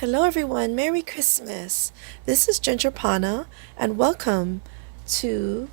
Hello everyone, Merry Christmas. This is Ginger Pana and welcome to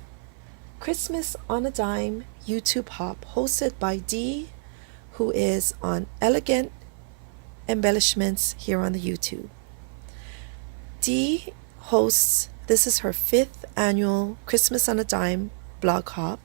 Christmas on a Dime YouTube Hop hosted by Dee, who is on Elegant Embellishments here on the YouTube. Dee hosts, this is her 5th annual Christmas on a Dime blog hop.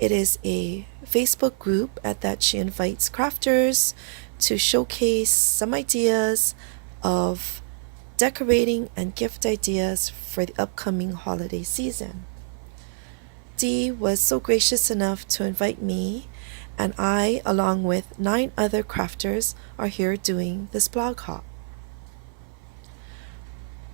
It is a Facebook group at that she invites crafters to showcase some ideas of decorating and gift ideas for the upcoming holiday season. Dee was so gracious enough to invite me, and I, along with 9 other crafters, are here doing this blog hop.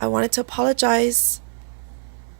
I wanted to apologize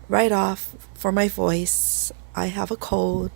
right off for my voice. I have a cold,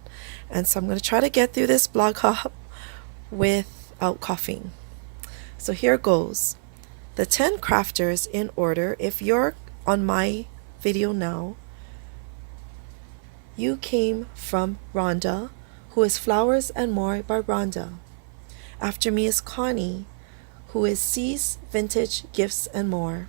and so I'm going to try to get through this blog hop without coughing. So here goes. The 10 crafters in order. If you're on my video now, you came from Rhonda, who is Flowers and More by Rhonda. After me is Connie, who is C's Vintage Gifts and More.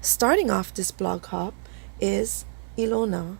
Starting off this blog hop is Ilona,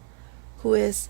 who is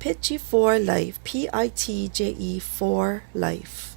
Pitje for Life, Pitje for Life.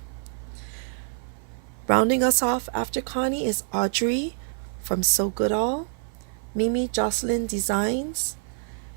Rounding us off after Connie is Audrey from So Good All, Mimi Jocelyn Designs,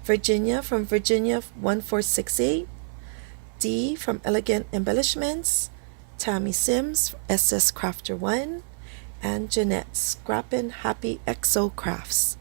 Virginia from Virginia 1468, Dee from Elegant Embellishments, Tammy Sims, SS Crafter 1, and Jeanette, Scrappin' Happy Exo Crafts.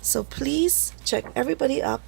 So please check everybody out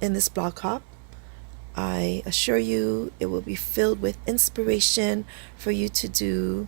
in this blog hop. I assure you it will be filled with inspiration for you to do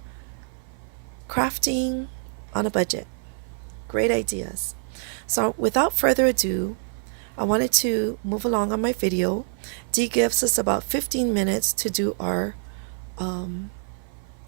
crafting on a budget. Great ideas. So without further ado, I wanted to move along on my video. Dee gives us about 15 minutes to do our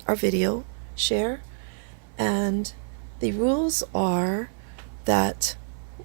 video share, and the rules are that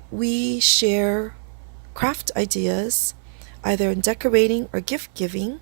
we share craft ideas either in decorating or gift giving,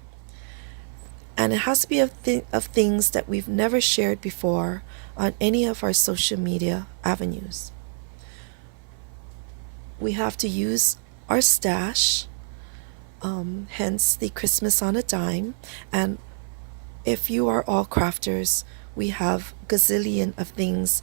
and it has to be of things that we've never shared before on any of our social media avenues. We have to use our stash, hence the Christmas on a Dime, and if you are all crafters, we have gazillion of things,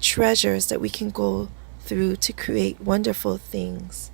treasures that we can go through to create wonderful things.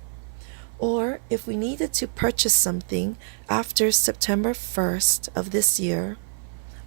Or if we needed to purchase something after September 1st of this year,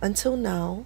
until now,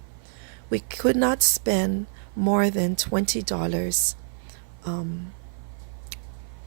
we could not spend more than $20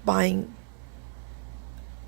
buying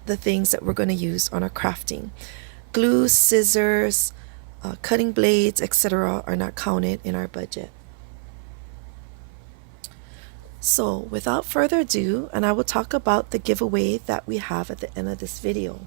the things that we're going to use on our crafting. Glue, scissors, cutting blades, etc. are not counted in our budget. So without further ado, and I will talk about the giveaway that we have at the end of this video.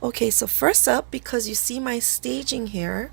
Okay, so first up, because you see my staging here,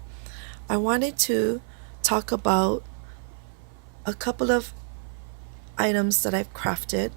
I wanted to talk about a couple of items that I've crafted.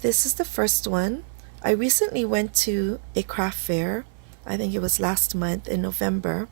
This is the first one. I recently went to a craft fair, I think it was last month in November,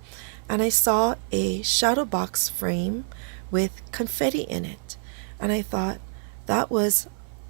and I saw a shadow box frame with confetti in it, and I thought that was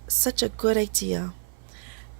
such a good idea,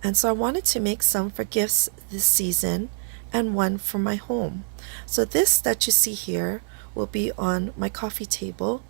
and so I wanted to make some for gifts this season and one for my home. So this that you see here will be on my coffee table,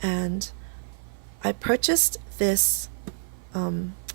and I purchased this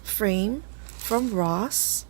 frame from Ross,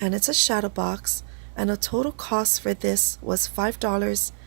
and it's a shadow box, and the total cost for this was $5.99,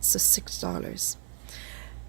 so $6.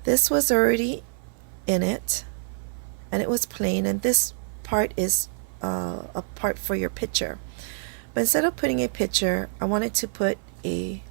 This was already in it, and it was plain, and this part is a part for your picture. But instead of putting a picture, I wanted to put a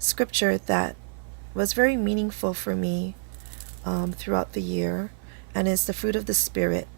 scripture that was very meaningful for me throughout the year, and is the fruit of the Spirit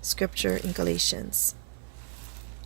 scripture in Galatians.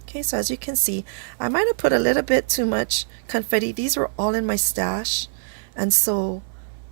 Okay, so as you can see, I might have put a little bit too much confetti. These were all in my stash, and so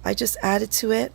I just added to it,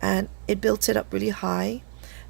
and it built it up really high.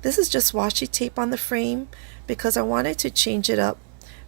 This is just washi tape on the frame because I wanted to change it up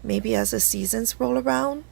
maybe as the seasons roll around.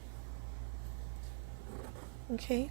Okay.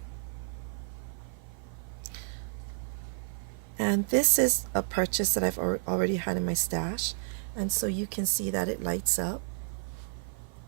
And this is a purchase that I've already had in my stash. And so you can see that it lights up.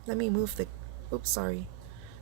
Let me move the, oops, sorry.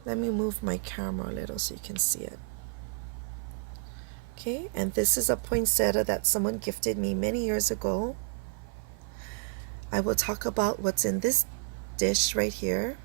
Let me move my camera a little so you can see it. Okay, and this is a poinsettia that someone gifted me many years ago. I will talk about what's in this dish right here.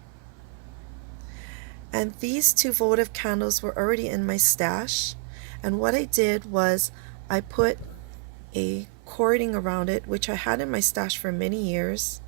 And these two votive candles were already in my stash. And what I did was I put a cording around it, which I had in my stash for many years.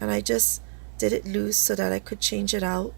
And I just did it loose so that I could change it out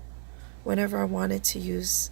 whenever I wanted to use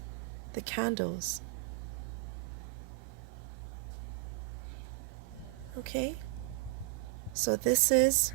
the candles. Okay, so this is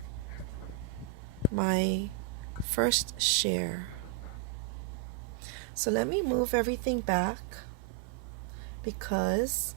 my first share. So let me move everything back because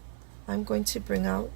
I'm going to bring out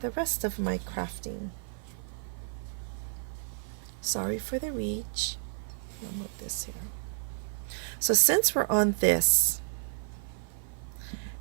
the rest of my crafting. Sorry for the reach. I'll move this here. So since we're on this,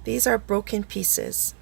these are broken pieces.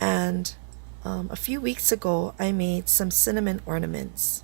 And a few weeks ago, I made some cinnamon ornaments.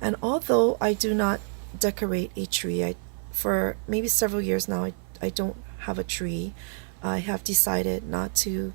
And although I do not decorate a tree, for maybe several years now, I don't have a tree. I have decided not to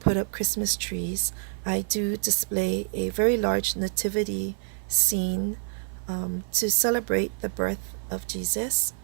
put up Christmas trees. I do display a very large nativity scene to celebrate the birth of Jesus.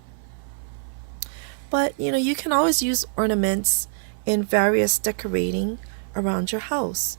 But you can always use ornaments in various decorating around your house.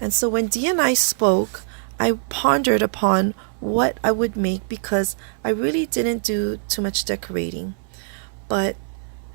And so when Dee and I spoke, I pondered upon what I would make because I really didn't do too much decorating. But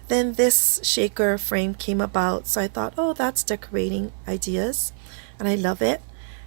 then this shaker frame came about, so I thought, oh, that's decorating ideas, and I love it.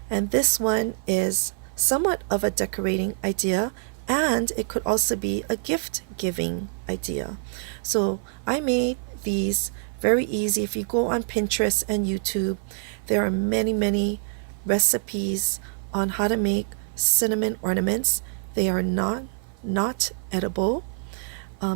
And this one is somewhat of a decorating idea, and it could also be a gift giving idea. So I made these very easy. If you go on Pinterest and YouTube, there are many recipes on how to make cinnamon ornaments. They are not edible.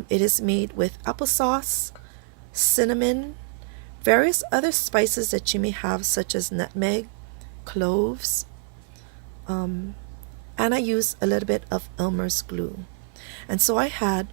It is made with applesauce, cinnamon, various other spices that you may have, such as nutmeg, cloves, and I use a little bit of Elmer's glue. And so I had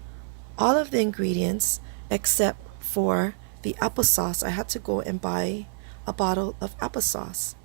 all of the ingredients except for the applesauce. I had to go and buy a bottle of applesauce.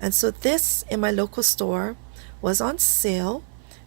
And so this in my local store was on sale,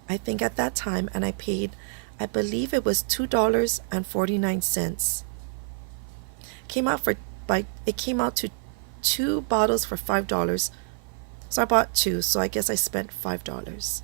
I think at that time, and I paid, I believe it was $2.49. It came out to 2 bottles for $5. So I bought 2, so I guess I spent $5.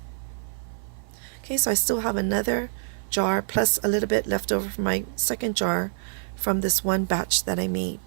Okay, so I still have another jar plus a little bit left over from my second jar from this one batch that I made.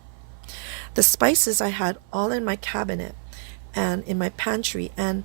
The spices I had all in my cabinet and in my pantry, and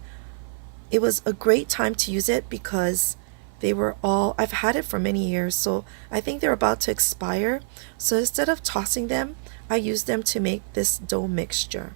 it was a great time to use it because they were all, I've had it for many years, so I think they're about to expire. So instead of tossing them, I used them to make this dough mixture.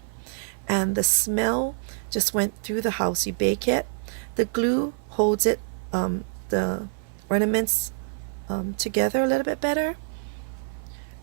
And the smell just went through the house. You bake it, the glue holds it, the ornaments together a little bit better.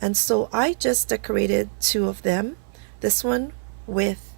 And so I just decorated 2 of them. This one with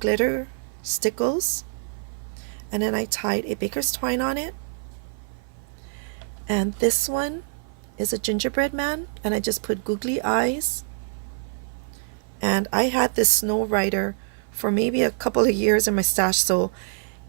glitter stickles, and then I tied a baker's twine on it. And this one is a gingerbread man, and I just put googly eyes. And I had this Snow Rider for maybe a couple of years in my stash, so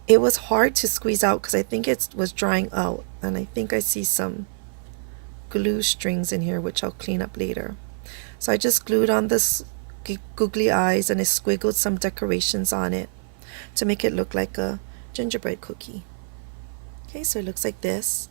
it was hard to squeeze out because I think it was drying out, and I think I see some glue strings in here, which I'll clean up later. So I just glued on this googly eyes, and I squiggled some decorations on it to make it look like a gingerbread cookie. Okay, so it looks like this.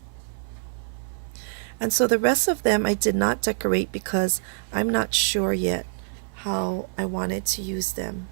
And so the rest of them I did not decorate because I'm not sure yet how I wanted to use them.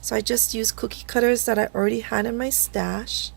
So I just used cookie cutters that I already had in my stash,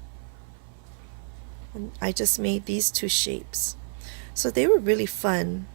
and I just made these 2 shapes. So they were really fun,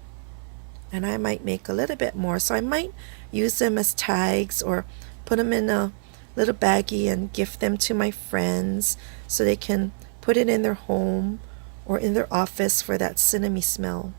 and I might make a little bit more. So I might use them as tags or put them in a little baggie and gift them to my friends so they can put it in their home or in their office for that cinnamon smell.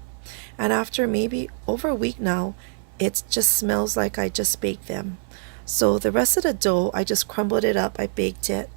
And after maybe over a week now, it just smells like I just baked them. So the rest of the dough, I just crumbled it up, I baked it,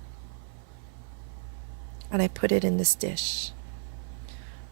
and I put it in this dish.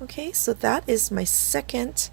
Okay, so that is my second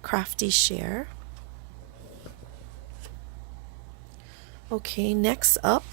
crafty share. Okay, next up,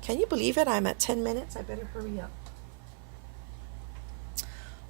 can you believe it? I'm at 10 minutes. I better hurry up.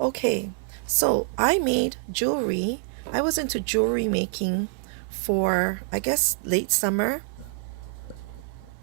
Okay, so I made jewelry. I was into jewelry making for, I guess, late summer.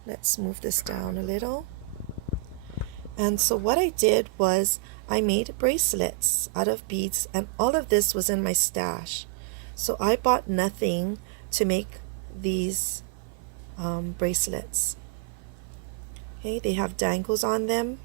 Let's move this down a little. And so what I did was I made bracelets out of beads, and all of this was in my stash. So I bought nothing to make these bracelets. Okay, they have dangles on them.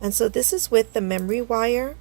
And so this is with the memory wire,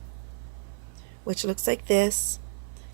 which looks like this.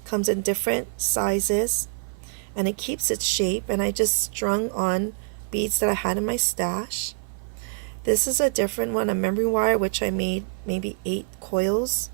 Comes in different sizes, and it keeps its shape. And I just strung on beads that I had in my stash. This is a different one, a memory wire, which I made maybe 8 coils.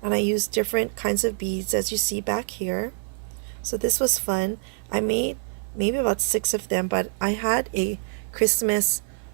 And I used different kinds of beads, as you see back here. So this was fun. I made maybe about 6 of them, but I had a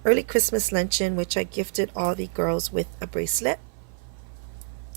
early Christmas luncheon, which I gifted all the girls with a bracelet.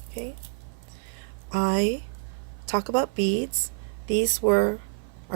Okay. I talk about beads. These are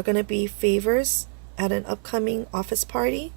going to be favors at an upcoming office party.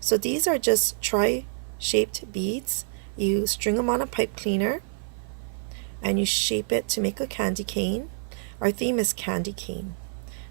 So these are just tri-shaped beads. You string them on a pipe cleaner and you shape it to make a candy cane. Our theme is candy cane.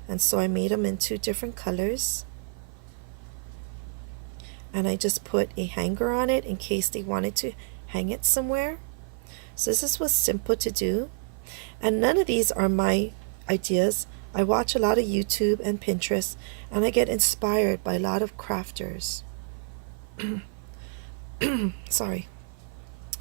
And so I made them in 2 different colors. And I just put a hanger on it in case they wanted to hang it somewhere. So this was simple to do. And none of these are my ideas. I watch a lot of YouTube and Pinterest, and I get inspired by a lot of crafters. Sorry.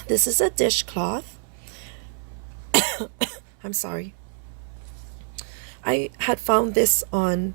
This is a dishcloth. I'm sorry. I had found this on,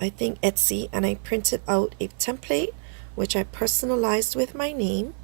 I think, Etsy, and I printed out a template which I personalized with my name.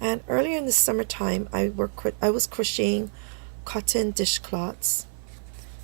And earlier in the summertime, I was crocheting cotton dishcloths,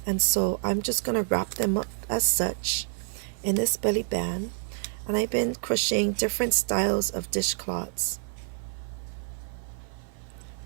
and so I'm just going to wrap them up as such in this belly band. And I've been crocheting different styles of dishcloths,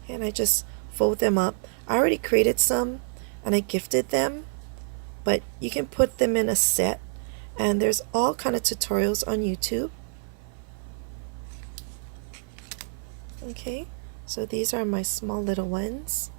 and I just fold them up. I already created some and I gifted them, but you can put them in a set, and there's all kind of tutorials on YouTube. Okay, so these are my small little ones.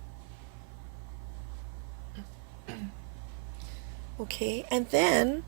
Okay, and then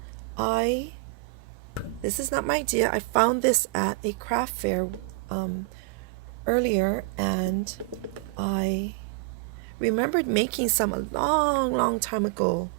this is not my idea. I found this at a craft fair earlier, and I remembered making some a long time ago,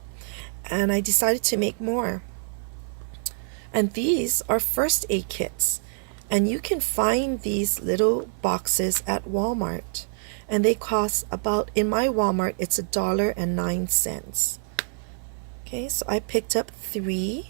and I decided to make more. And these are first aid kits, and you can find these little boxes at Walmart, and they cost about, in my Walmart, it's $1.09. Okay, so I picked up 3.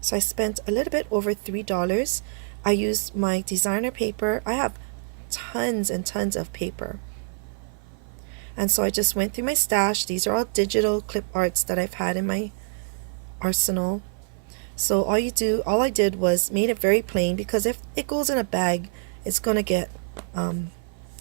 So I spent a little bit over $3. I used my designer paper. I have tons and tons of paper. And so I just went through my stash. These are all digital clip arts that I've had in my arsenal. So all I did was made it very plain, because if it goes in a bag, it's going to get,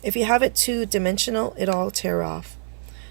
if you have it 2-dimensional, it'll all tear off.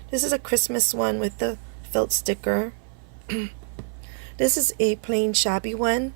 This is a Christmas one with the felt sticker. This is a plain shabby one,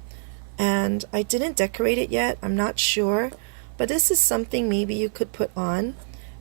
and I didn't decorate it yet. I'm not sure, but this is something maybe you could put on.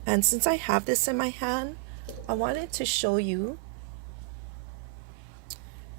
And since I have this in my hand, I wanted to show you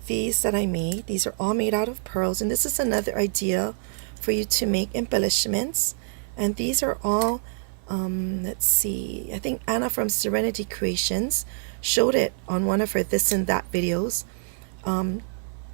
these that I made. These are all made out of pearls, and this is another idea for you to make embellishments. And these are all let's see, I think Anna from Serenity Creations showed it on one of her this and that videos.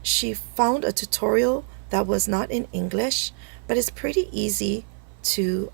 She found a tutorial that was not in English, but it's pretty easy to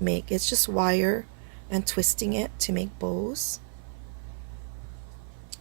make. It's just wire and twisting it to make bows.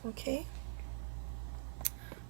Okay,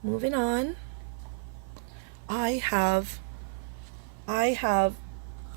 moving on. I have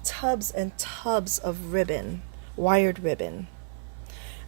tubs and tubs of ribbon. wired ribbon.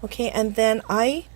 Okay, and then I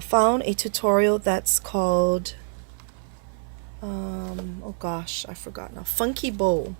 found a tutorial that's called oh gosh, I forgot now, funky bow.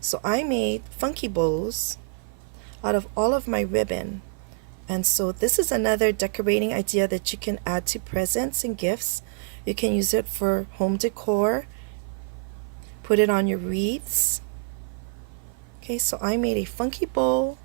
So I made funky bows out of all of my ribbon. And so this is another decorating idea that you can add to presents and gifts. You can use it for home decor, put it on your wreaths. Okay, so I made a funky bow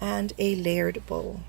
and a layered bow.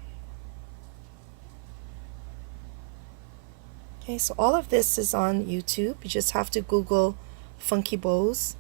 Okay, so all of this is on YouTube. You just have to Google funky bows.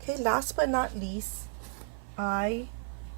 Okay, last but not least, I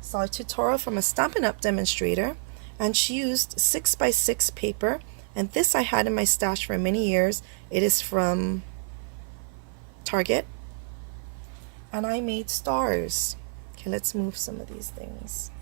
saw a tutorial from a Stampin' Up! Demonstrator, and she used 6x6 paper, and this I had in my stash for many years. It is from Target, and I made stars. Okay, let's move some of these things.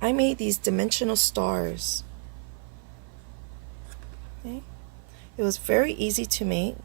I made these dimensional stars. Okay, it was very easy to make,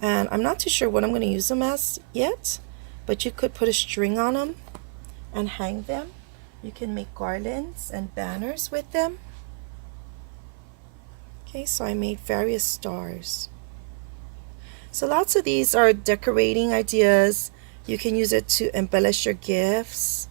and I'm not too sure what I'm going to use them as yet, but you could put a string on them and hang them. You can make garlands and banners with them. Okay, so I made various stars. So lots of these are decorating ideas. You can use it to embellish your gifts.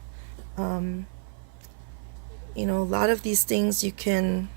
You know, a lot of these things you can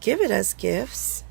give it as gifts,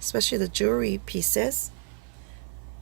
especially the jewelry pieces.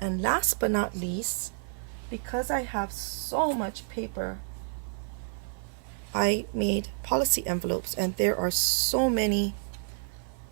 And last but not least, because I have so much paper, I made policy envelopes, and there are so many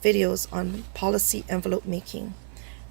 videos on policy envelope making.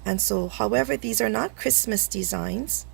And so, however, these are not Christmas designs,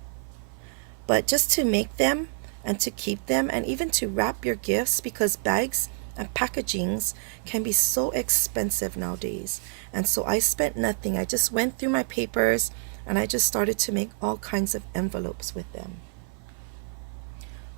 but just to make them and to keep them and even to wrap your gifts, because bags and packagings can be so expensive nowadays. And so I spent nothing. I just went through my papers and I just started to make all kinds of envelopes with them.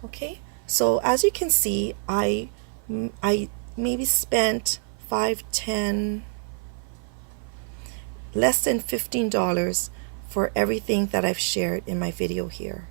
Okay, so as you can see, I maybe spent less than $15 for everything that I've shared in my video here.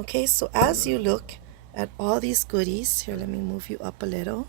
Okay, so as you look at all these goodies, here, let me move you up a little.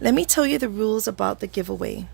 Let me tell you the rules about the giveaway.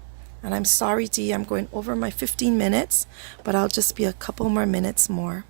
And I'm sorry, Dee, I'm going over my 15 minutes, but I'll just be a couple more minutes more.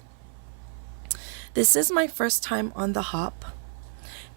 This is my first time on the hop,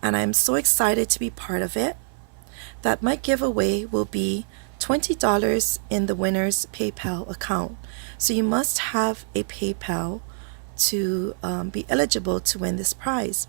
and I'm so excited to be part of it that my giveaway will be $20 in the winner's PayPal account. So you must have a PayPal to be eligible to win this prize.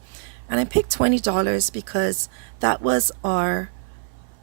And I picked $20 because that was our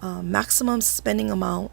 maximum spending amount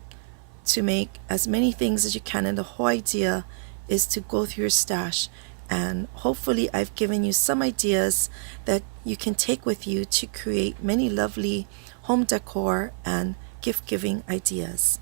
to make as many things as you can, and the whole idea is to go through your stash, and hopefully I've given you some ideas that you can take with you to create many lovely home decor and gift giving ideas.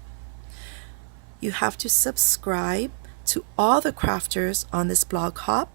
You have to subscribe to all the crafters on this blog hop.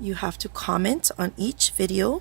You have to comment on each video.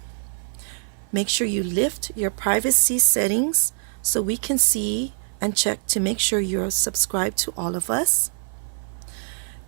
Make sure you lift your privacy settings so we can see and check to make sure you're subscribed to all of us.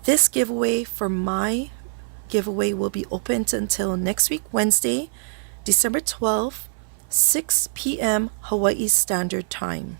This giveaway for my giveaway will be open until next week, Wednesday, December 12th, 6 p.m. Hawaii Standard Time.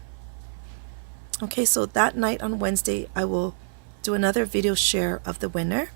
Okay, so that night on Wednesday, I will do another video share of the winner.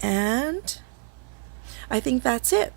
And I think that's it.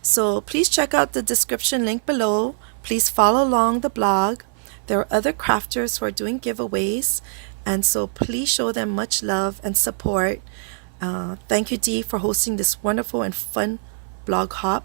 So please check out the description link below. Please follow along the blog. There are other crafters who are doing giveaways, and so please show them much love and support. Thank you, Dee, for hosting this wonderful and fun blog hop,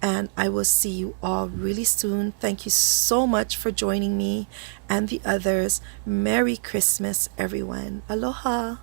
and I will see you all really soon. Thank you so much for joining me and the others. Merry Christmas, everyone. Aloha.